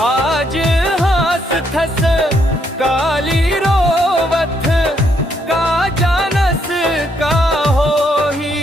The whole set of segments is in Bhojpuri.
आज हास थस काली रोवथ का जानस का होही।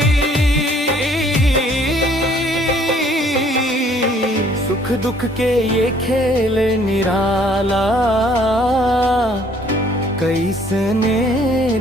सुख दुख के ये खेल निराला, कैसने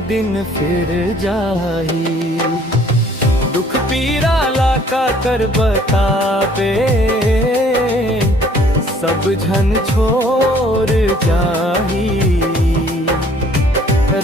दिन फिर जाही। दुख पीराला का कर बतावे, सब झन छोड़ जाही।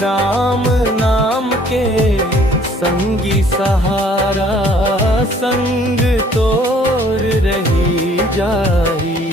राम नाम के संगी सहारा, संग तोर रही जाही।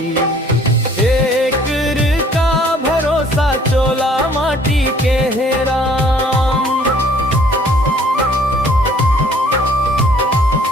एक का भरोसा चोला माटी के है राम,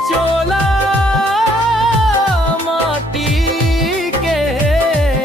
चोला माटी के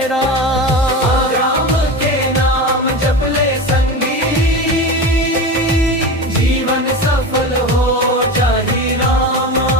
राम। राम के नाम जप ले संगी, जीवन सफल हो जाही रामा।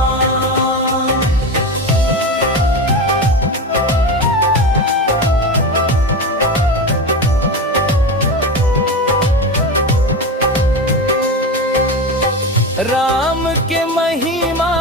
राम के महिमा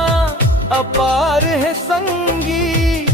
अपार है संगी,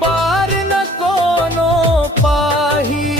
पार न कोनो पाही।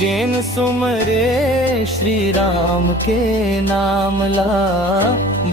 जैन सुमरे श्री राम के नाम ला,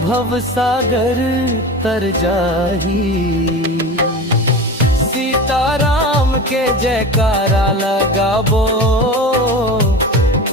भव सागर तर जाही। सीताराम के जयकारा लगाबो,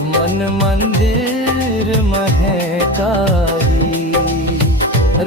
मन मंदिर महकारी।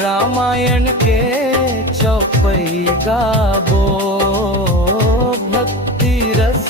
रामायण के चौपई गाबो, भक्ति रस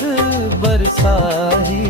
बरसाही।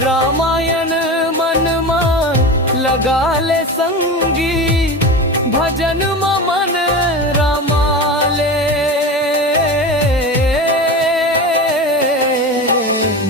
रामायण मन में लगा ले संगी, भजन में मन रमाले।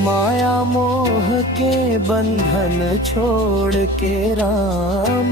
माया मोह के बंधन छोड़ के राम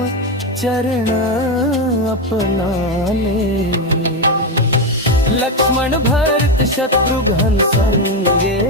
चरण अपना ले। लक्ष्मण भरत शत्रुघ्न संगे,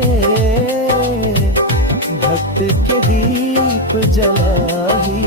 भक्त के दीप जलाही।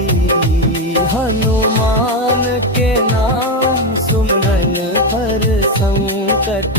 हनुमान के नाम सुमरन हर संकट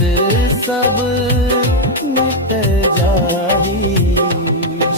सब मिट जाही।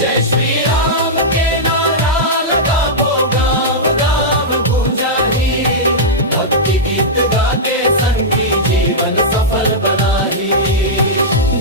जय श्री राम के नारा लगाबो, गाँव गाँव गूंजाही। भक्ति गीत गाते संगी, जीवन सफल बनाही।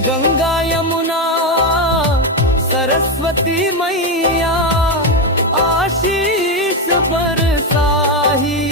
गंगा यमुना सरस्वती मैया, आशीष बरसाही।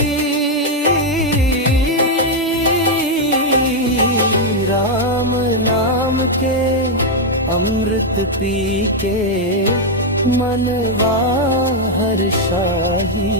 राम नाम के अमृत पी के मनवा हर्षाही।